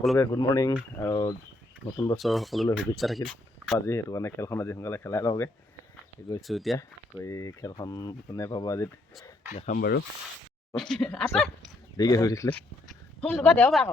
সকলোকে good morning আৰু নতুন বছৰ সকলোলৈ শুভেচ্ছা থাকিল। আজি সেইটো কাৰণে খেলখন আজি সোনকালে খেলাই লওঁগৈ গৈছোঁ এতিয়া গৈ খেলখন কোনে পাব আজি দেখাম বাৰু। দেৰিকৈ হৈ উঠিছিলে দেওবাৰ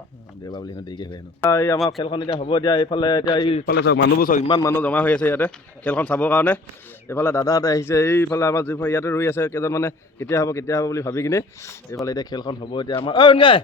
বুলি দেৰিকৈ হৈ আনো এই আমাৰ খেলখন এতিয়া হ'ব এতিয়া এইফালে চাওক মানুহবোৰ চাওক ইমান মানুহ জমা হৈ আছে ইয়াতে খেলখন চাবৰ কাৰণে। এইফালে দাদাহঁতে আহিছে এইফালে আমাৰ যিফালে ইয়াতে ৰৈ আছে কেইজন মানে কেতিয়া হ'ব বুলি ভাবি কিনে এইফালে এতিয়া খেলখন হ'ব এতিয়া আমাৰ অনগাই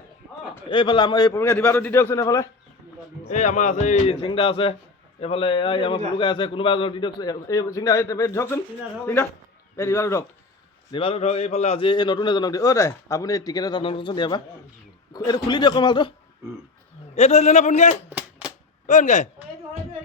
এইফালে আমাৰ এই পৰঙীয়া দিবাটো দি দিয়কচোন। এইফালে এই আমাৰ আছে এই চিংদা আছে এইফালে এই আমাৰ ভুলুকাই আছে কোনোবা এজনক দি দিয়কচোন। এই চিংদা ধৰকচোন চিংদা এই দিবাটো ধৰক এইফালে আজি এই নতুন এজনক দিয়ক। অ' দাই আপুনি টিকেট এটা নচোন দিয়াবা এইটো খুলি দিয়ক কমালটো এইটো আহিলে না পনগাই পনগাই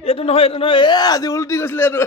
এইটো নহয় এই আজি উল্টি গৈছিলে এইটো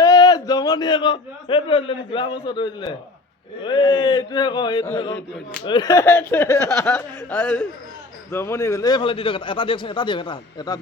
এই জমনি আকৌ সেইটো আহিলে যোৱা বছৰ ধৰিছিলে এইটোহে ক জমনি গ'ল। এইফালে দি দিয়ক এটা দিয়কচোন এটা দি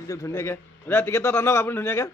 দিয়ক ধুনীয়াকৈ এতিয়া টিকেট এটা টানক আপুনি ধুনীয়াকৈ।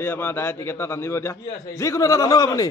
এই আমাৰ দাই টিকেট এটা টানিব এতিয়া যিকোনো এটা টানক আপুনি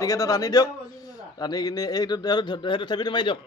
টিকেট এটা টানি দিয়ক। টানি কিনি এইটো সেইটো থেপিটো মাৰি দিয়ক।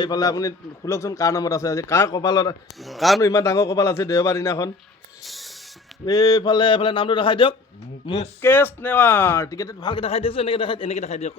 এইফালে আপুনি খোলকচোন কাৰ নামত আছে আজি কাৰ কপালত কাৰণো ইমান ডাঙৰ কপাল আছে দেওবাৰ দিনাখন। এইফালে নামটো দেখাই দিয়ক মুকেশ নেৱাৰ টিকেট ভালকৈ দেখাই দিয়কচোন এনেকৈ দেখাই দিয়ক।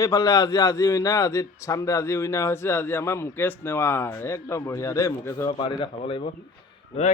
এইফালে আজি উইনাৰ আজি চানডে আজি উইনাৰ হৈছে আজি আমাৰ মুকেশ নেৱাৰ একদম বঢ়িয়া দেই। মুকেশ নেৱাৰ পাৰ্টি এটা খাব লাগিব।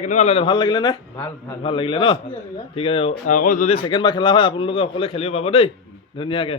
কেনেকুৱা লাগিলে ভাল লাগিলে নে? ভাল লাগিলে ন? ঠিক আছে আকৌ যদি ছেকেণ্ড বাৰ খেলা হয় আপোনালোকে সকলোৱে খেলিব পাব দেই ধুনীয়াকৈ।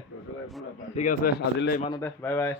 ঠিক আছে আজিলৈ ইমানতে বাই বাই।